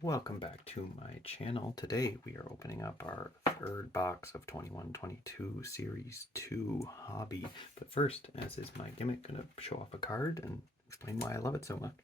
Welcome back to my channel. Today we are opening up our third box of 21-22 Series 2 Hobby. But first, as is my gimmick, I'm going to show off a card and explain why I love it so much.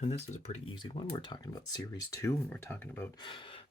And this is a pretty easy one. We're talking about Series 2, and we're talking about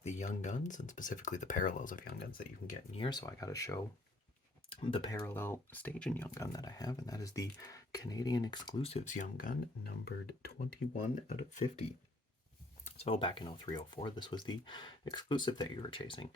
the Young Guns, and specifically the parallels of Young Guns that you can get in here. So I got to show the parallel stage in Young Gun that I have, and that is the Canadian Exclusives Young Gun, numbered 21 out of 50. So back in 0304, this was the exclusive that you were chasing,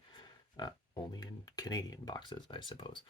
only in Canadian boxes, I suppose.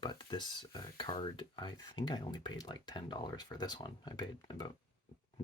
But this card, I think I only paid like $10 for this one. I paid about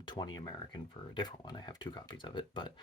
20 American for a different one. I have two copies of it, but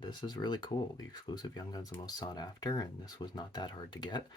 this is really cool. The exclusive Young Gun's the most sought after, and this was not that hard to get.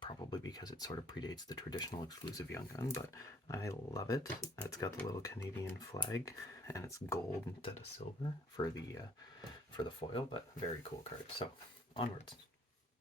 Probably because it sort of predates the traditional exclusive Young Gun, but I love it. It's got the little Canadian flag, and it's gold instead of silver for the foil, but very cool card. So onwards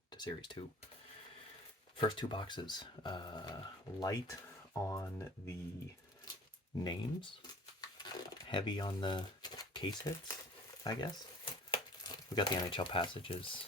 to Series 2. First two boxes, light on the names, heavy on the case hits, I guess. We got the NHL passages.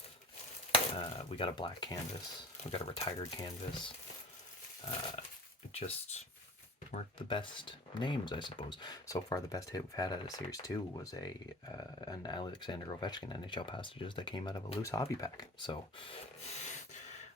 We got a black canvas. We got a retired canvas. Just weren't the best names, I suppose. So far, the best hit we've had out of Series 2 was an Alexander Ovechkin NHL passages that came out of a loose hobby pack. So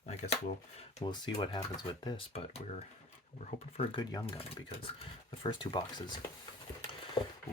I guess we'll see what happens with this, but we're hoping for a good Young Gun, because the first two boxes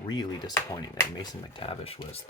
really disappointing. There, Mason McTavish was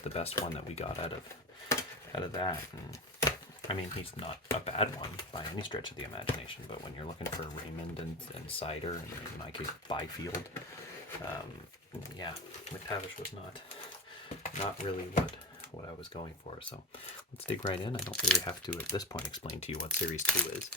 the best one that we got out of that. And I mean, he's not a bad one by any stretch of the imagination, but when you're looking for Raymond and Cider, and in my case Byfield, yeah, McTavish was not really what I was going for. So let's dig right in. I don't really have to at this point explain to you what Series 2 is,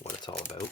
what it's all about.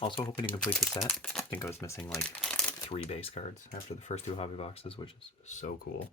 Also hoping to complete the set. I think I was missing like 3 base cards after the first two hobby boxes, which is so cool.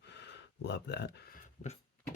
Love that.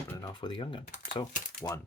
Open it off with a Young Gun. So 1.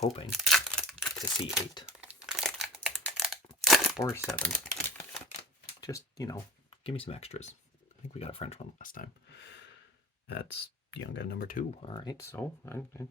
Hoping to see 8 or 7. Just, give me some extras. I think we got a French one last time. That's Young Gun number 2. All right, so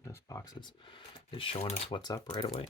this box is showing us what's up right away.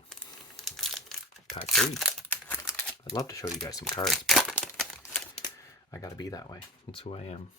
Pack 3. I'd love to show you guys some cards, but I gotta be that way. That's who I am.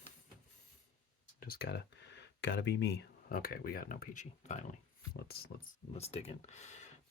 Just gotta be me. Okay, we got no Peachy. Finally, let's dig in.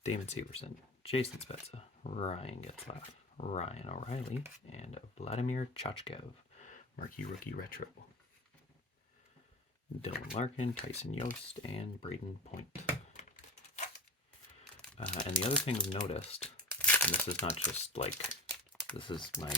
Damon Severson, Jason Spezza, Ryan Getzlaff, Ryan O'Reilly, and Vladimir Chachkev, Marquee Rookie Retro. Dylan Larkin, Tyson Yost, and Braden Point. And the other thing I've noticed, and this is not just like, this is my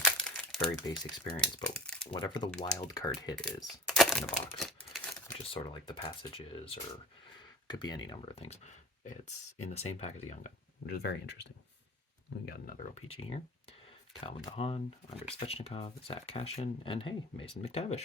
very base experience, but whatever the wild card hit is in the box, which is sort of like the passages, or could be any number of things, it's in the same pack as the Young Gun, which is very interesting. We got another OPG here. Calvin DeHaan, Andrei Svechnikov, Zach Cashin, and hey, Mason McTavish.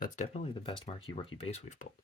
That's definitely the best marquee rookie base we've pulled.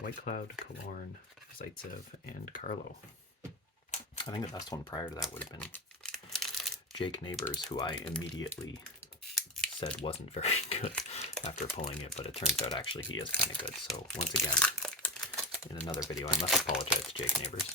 White Cloud, Killorn, Zaitsev, and Carlo. I think the best one prior to that would have been Jake Neighbors, who I immediately said wasn't very good after pulling it, but it turns out actually he is kind of good. So once again, in another video, I must apologize to Jake Neighbors.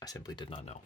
I simply did not know.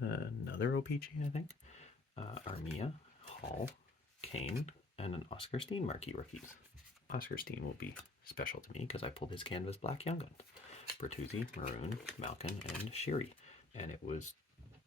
Another OPG, I think. Armia, Hall, Kane, and an Oscar Steen marquee rookies. Oscar Steen will be special to me because I pulled his canvas black Young Gun. Bertuzzi, Maroon, Malkin, and Shiri. And it was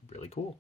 really cool.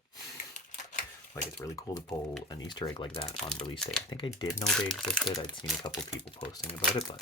Like, it's really cool to pull an Easter egg like that on release day. I think I did know they existed. I'd seen a couple people posting about it, but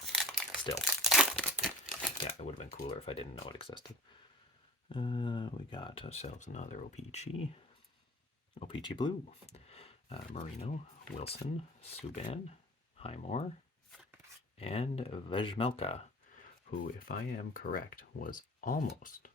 still. Yeah, it would have been cooler if I didn't know it existed. We got ourselves another OPG. OPG Blue. Marino, Wilson, Subban, Highmore, and Vejmelka, who, if I am correct, was almost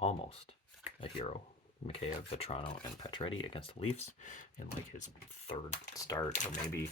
a hero. Mikheyev, Vetrano, and Petretti against the Leafs in like his third start, or maybe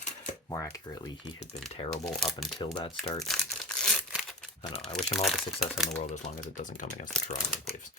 more accurately, he had been terrible up until that start. I don't know. I wish him all the success in the world as long as it doesn't come against the Toronto Maple Leafs.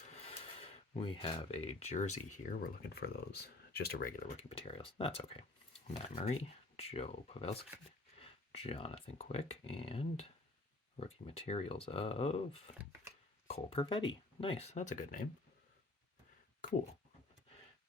We have a jersey here. We're looking for those just a regular rookie materials. That's okay. Matt Murray, Joe Pavelski, Jonathan Quick, and rookie materials of Cole Perfetti. Nice, that's a good name. Cool.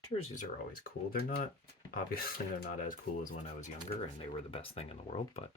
Jerseys are always cool. They're not, obviously, they're not as cool as when I was younger and they were the best thing in the world, but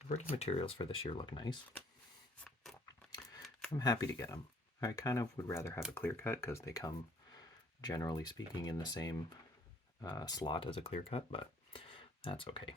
the rookie materials for this year look nice. I'm happy to get them. I kind of would rather have a clear cut because they come, generally speaking, in the same slot as a clear cut, but that's okay.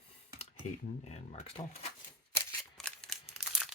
Hayton and Mark Stahl.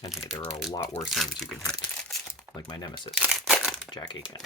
And hey, there are a lot worse names you can hit, like my nemesis, Jack Aiken.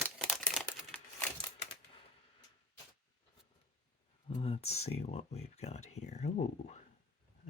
Let's see what we've got here. Oh,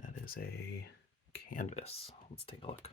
that is a canvas. Let's take a look.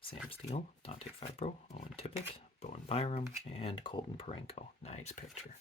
Sam Steele, Dante Fabro, Owen Tippett, Bowen Byram, and Colton Parenko. Nice picture.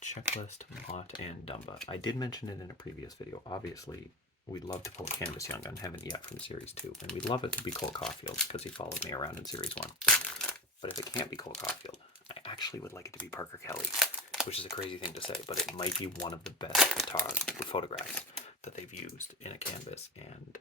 Checklist, Mott, and Dumba. I did mention it in a previous video. Obviously, we'd love to pull a Canvas Young Gun. Haven't yet from Series 2. And we'd love it to be Cole Caulfield because he followed me around in Series 1. But if it can't be Cole Caulfield, I actually would like it to be Parker Kelly, which is a crazy thing to say, but it might be one of the best photographs that they've used in a canvas, and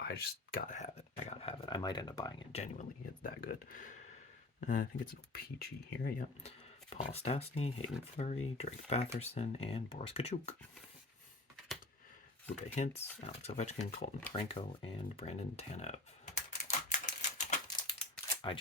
I just gotta have it. I gotta have it. I might end up buying it. Genuinely, it's that good. I think it's peachy here. Yep. Paul Stastny, Hayden Fleury, Drake Batherson, and Boris Kachuk. Luka Hintz, Alex Ovechkin, Colton Parenko, and Brandon Tanev. I'm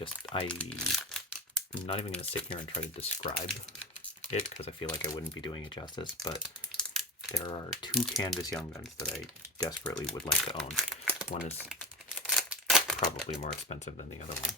not even going to sit here and try to describe it because I feel like I wouldn't be doing it justice, but there are two Canvas Young Guns that I desperately would like to own. One is probably more expensive than the other one.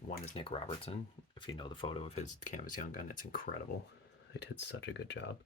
One is Nick Robertson. If you know the photo of his Canvas Young Gun, it's incredible. They did such a good job.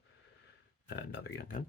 Another Young Gun.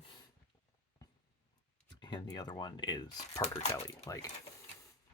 And the other one is Parker Kelly. Like,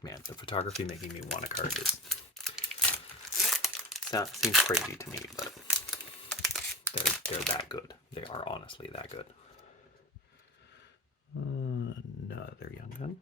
man, the photography making me want a card seems crazy to me, but they're that good. They are honestly that good. Another Young Gun.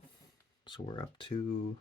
So we're up to,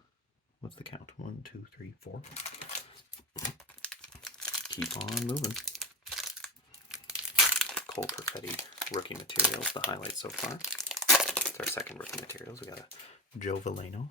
what's the count? 1, 2, 3, 4. Keep on moving. Cole Perfetti rookie materials, the highlights so far. It's our second rookie materials. We got a Joe Veleno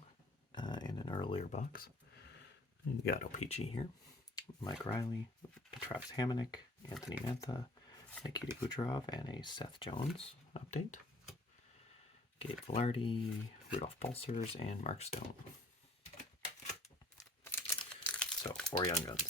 in an earlier box. We got O-Pee-Chee here. Mike Riley, Travis Hamonic, Anthony Mantha, Nikita Kucherov, and a Seth Jones update. Gabe Velarde, Rudolph Balcers, and Mark Stone. So, 4 Young Guns.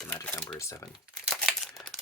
The magic number is 7.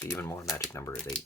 The even more magic number is 8.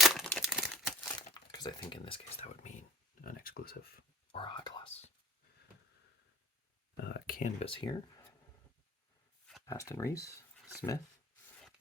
Because I think in this case that would mean an exclusive or a high gloss. Canvas here. Aston Reese, Smith,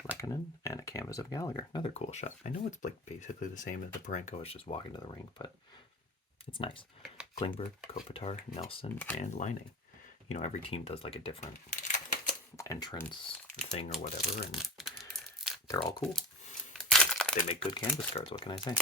Lehkonen, and a canvas of Gallagher. Another cool shot. I know it's like basically the same as the Parenko, it's just walking to the ring, but it's nice. Klingberg, Kopitar, Nelson, and Line. You know, every team does like a different entrance thing or whatever, and they're all cool. They make good canvas cards, what can I say?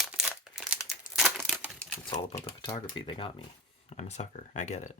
It's all about the photography. They got me. I'm a sucker. I get it.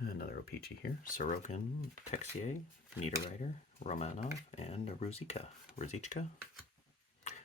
Another O-Pee-Chee here. Sorokin, Texier, Niederreiter, Romanov, and Ruzicka.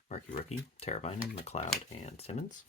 Marquee rookie, Teravainen, McLeod, and Simmons.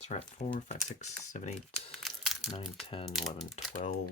So we're at 4, 5, 6, 7, 8, 9, 10, 11, 12,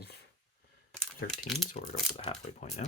13. So we're over the halfway point now.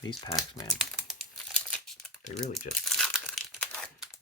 These packs, man, they really just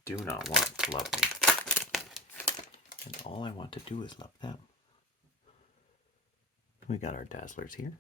do not want to love me. And all I want to do is love them. We got our Dazzlers here.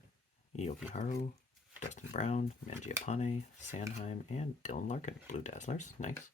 Yogi Haru, Dustin Brown, Mangiapane, Sanheim, and Dylan Larkin. Blue Dazzlers. Nice.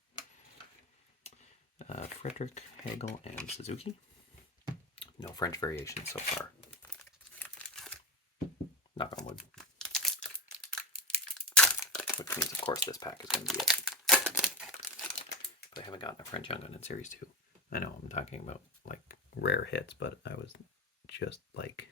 Frederick, Hagel, and Suzuki. No French variations so far. Knock on wood. Which means, of course, this pack is going to be it. But I haven't gotten a French Young Gun in Series 2. I know I'm talking about like rare hits, but I was just like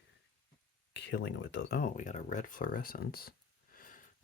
killing it with those. Oh, we got a red fluorescence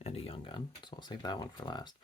and a Young Gun, so I'll save that one for last.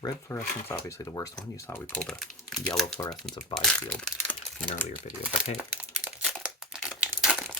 Red fluorescence, obviously the worst one. You saw we pulled a yellow fluorescence of Byfield in an earlier video, but hey,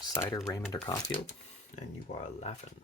cider Raymond or Caulfield, and you are laughing.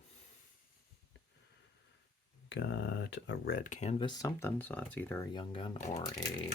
got a red canvas something, so that's either a Young Gun or a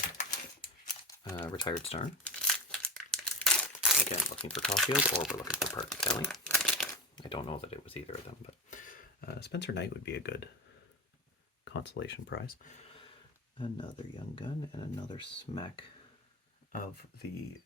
Retired Star. Again, looking for Caulfield, or we're looking for Parker Kelly. I don't know that it was either of them, but Spencer Knight would be a good consolation prize. Another Young Gun and another smack of the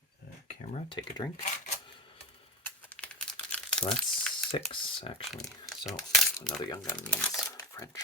camera. Take a drink. So that's 6, actually. So another Young Gun means French.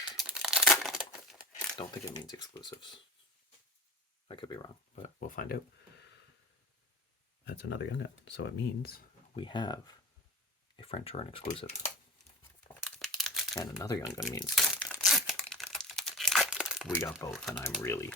Don't think it means exclusives. I could be wrong, but we'll find out. That's another Young Gun. So it means we have a French or an exclusive. And another Young Gun means we got both, and I'm really,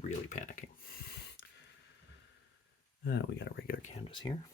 really panicking. We got a regular canvas here.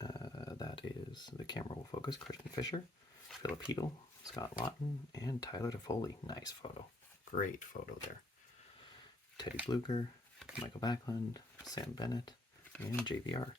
That is the camera will focus. Christian Fischer, Philip Heedle, Scott Lawton, and Tyler Toffoli. Nice photo. Great photo there. Teddy Bluger, Michael Backlund, Sam Bennett, and JVR.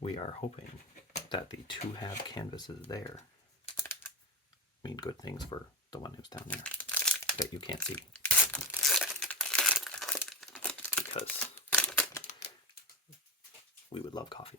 We are hoping that the 2-half canvases there mean good things for the one who's down there that you can't see. Because we would love coffee.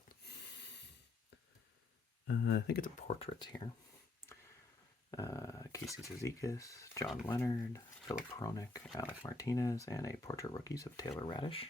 I think it's a portrait here. Casey Zizekas, John Leonard, Philip Hronik, Alec Martinez, and a portrait rookies of Taylor Radish.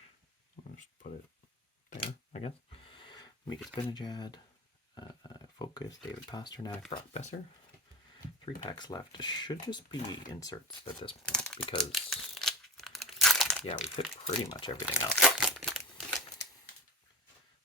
I'll just put it there, I guess. Mika Spinajad, Focus, David Pasternak, Brock Besser. 3 packs left. It should just be inserts at this point because, yeah, we've hit pretty much everything else.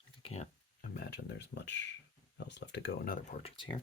I can't imagine there's much else left to go. Another portraits here.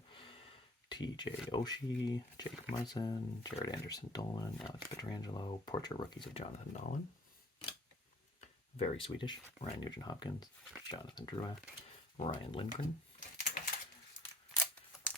TJ Oshie, Jake Muzzin, Jared Anderson Dolan, Alex Petrangelo, portrait rookies of Jonathan Dolan. Very Swedish. Ryan Nugent Hopkins, Jonathan Drouin, Ryan Lindgren.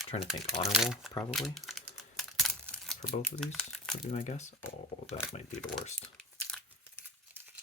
Trying to think honor roll, probably. For both of these, would be my guess. Oh, that might be the worst.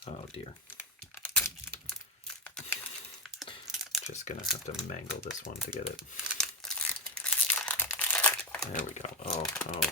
Oh dear. Just gonna have to mangle this one to get it. There we go. Oh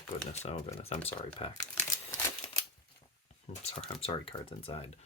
goodness, oh goodness. I'm sorry, pack. I'm sorry, cards inside.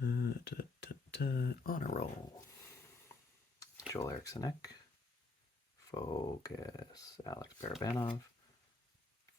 Honor roll. Joel Eriksson Ek. Focus. Alex Barabanov.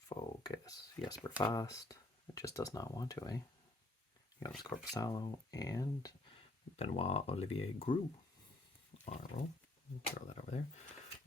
Focus. Jesper Fast. It just does not want to, eh? Jonas Corpusalo and Benoit Olivier Groux. Honor roll. Throw that over there.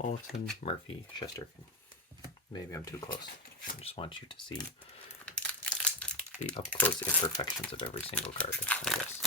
Olafson, Murphy, Shesterkin. Maybe I'm too close. I just want you to see the up-close imperfections of every single card, I guess.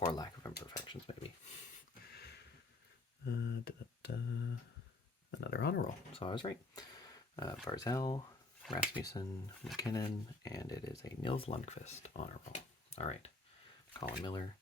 Or lack of imperfections, maybe. Another honor roll, so I was right. Barzell, Rasmussen, McKinnon, and it is a Nils Lundqvist honor roll. All right. Colin Miller,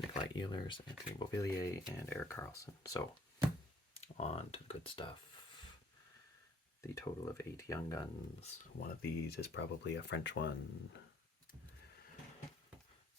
Nikolai Ehlers, Anthony Beauvillier, and Erik Karlsson. So, on to good stuff. The total of 8 Young Guns. One of these is probably a French one.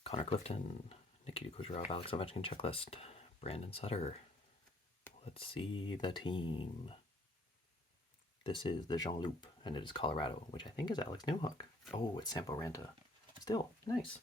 Connor Clifton, Nikita Kucherov, Alex Ovechkin checklist, Brandon Sutter. Let's see the team. This is the Jean-Loup, and it is Colorado, which I think is Alex Newhook. Oh, it's Sampo Ranta. Still, nice.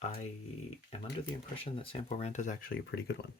I am under the impression that Sampo Ranta is actually a pretty good one.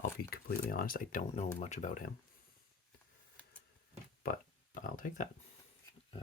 I'll be completely honest, I don't know much about him. But I'll take that.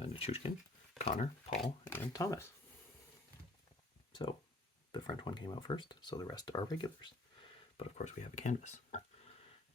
Nichushkin, Connor, Paul, and Thomas. So, the French one came out first, so the rest are regulars. But of course we have a canvas.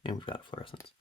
And we've got a fluorescence.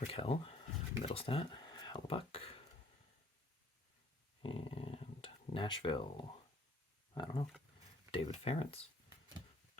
Raquel, Middlestat, Hellebuck, and Nashville. I don't know. David Ferentz.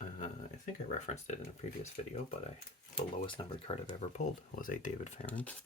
I think I referenced it in a previous video, but the lowest numbered card I've ever pulled was a David Ferentz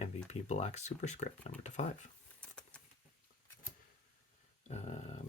MVP Black Superscript, number /5.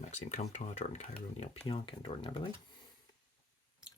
Maxime Comtois, Jordan Kyrou, Neil Pionk, and Jordan Eberle.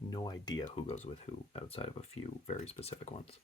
No idea who goes with who outside of a few very specific ones.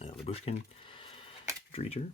Lyubushkin, Dreger,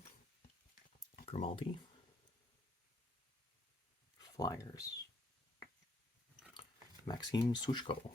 Grimaldi, Flyers, Maxime Sushko.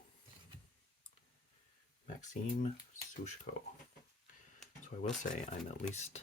So So I will say I'm at least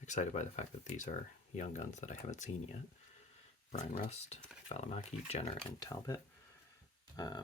excited by the fact that these are young guns that I haven't seen yet. Brian Rust, Valimaki, Jenner, and Talbot. I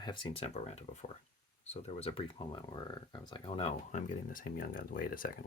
have seen Sampo Ranta before, so there was a brief moment where I was like, oh no, I'm getting the same young guns. Wait a second.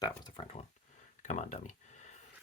That was the French one. Come on, dummy.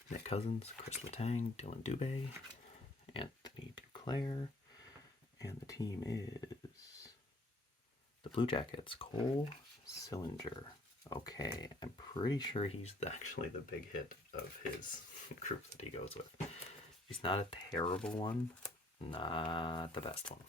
Nick Cousins, Chris Letang, Dylan Dubé, Anthony Duclair, and the team is the Blue Jackets, Cole Sillinger. Okay, I'm pretty sure he's actually the big hit of his group that he goes with. He's not a terrible one, not the best one.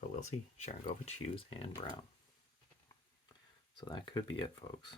But we'll see. Sharangovich, Hughes, and Brown. So that could be it, folks.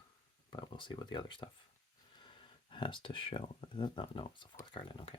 But we'll see what the other stuff has to show. No, it's the fourth card in. Okay.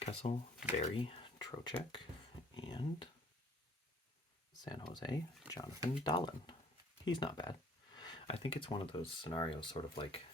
Kessel, Barry, Trocheck, and San Jose, Jonathan Dahlen. He's not bad. I think it's one of those scenarios, sort of like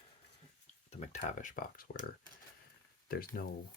the McTavish box, where there's no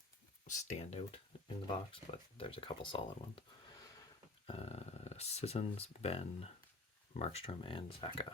standout in the box, but there's a couple solid ones. Sissons, Ben, Markstrom, and Zaka.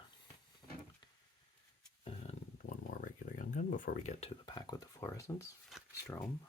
And one more regular young gun before we get to the pack with the fluorescents. Strome,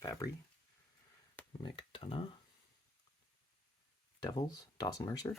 Fabry, McDonough, Devils, Dawson Mercer.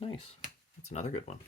Nice. That's another good one.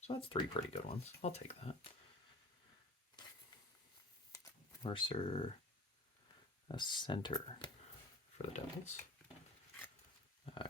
So that's 3 pretty good ones. I'll take that. Mercer, a center for the Devils.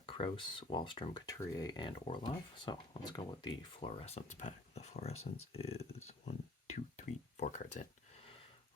Kraus, Wallstrom, Couturier, and Orlov. So let's go with the fluorescence pack. The fluorescence is 1, 2, 3, 4 cards in.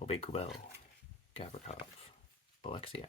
Obey-Kubel, Gavrikov, Alexiak.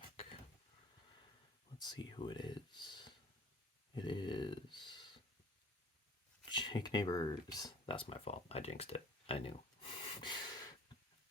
Let's see who it is. It is Jake Neighbors. That's my fault. I jinxed it. I knew.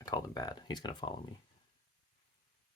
I called him bad. He's going to follow me.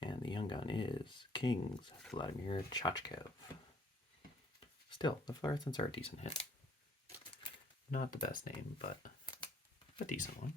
And the young gun is Kings, Vladimir Chachkev. Still, the fluorescents are a decent hit. Not the best name, but a decent one.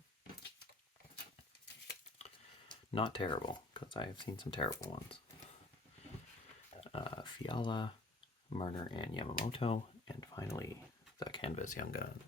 Not terrible, because I have seen some terrible ones. Fiala, Marner, and Yamamoto. And finally, the Canvas Young Gun.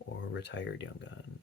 Or Retired Young Gun.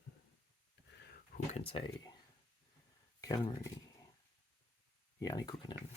Who can say? Kevin Rooney, Yanni Kukkonen,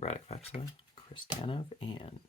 Radek Vaksala, Chris Tanev, and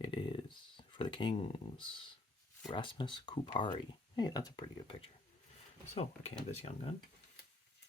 it is, for the Kings, Rasmus Kupari. Hey, that's a pretty good picture. So, a Canvas Young Gun.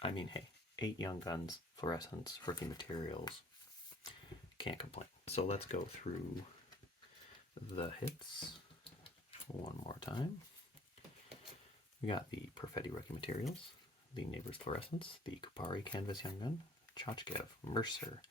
I mean, hey, 8 Young Guns, fluorescents, rookie materials. Can't complain. So let's go through the hits one more time. We got the Perfetti rookie materials, the Neighbors fluorescents, the Kupari Canvas Young Gun, Chachkev, Mercer,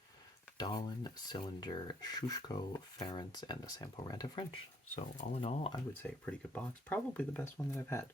Dahlen, Sillinger, Shushko, Ference, and the Sampo Ranta French. So all in all, I would say a pretty good box. Probably the best one that I've had.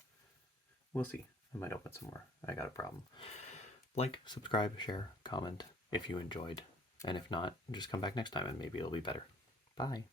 We'll see. I might open some more. I got a problem. Like, subscribe, share, comment if you enjoyed. And if not, just come back next time and maybe it'll be better. Bye.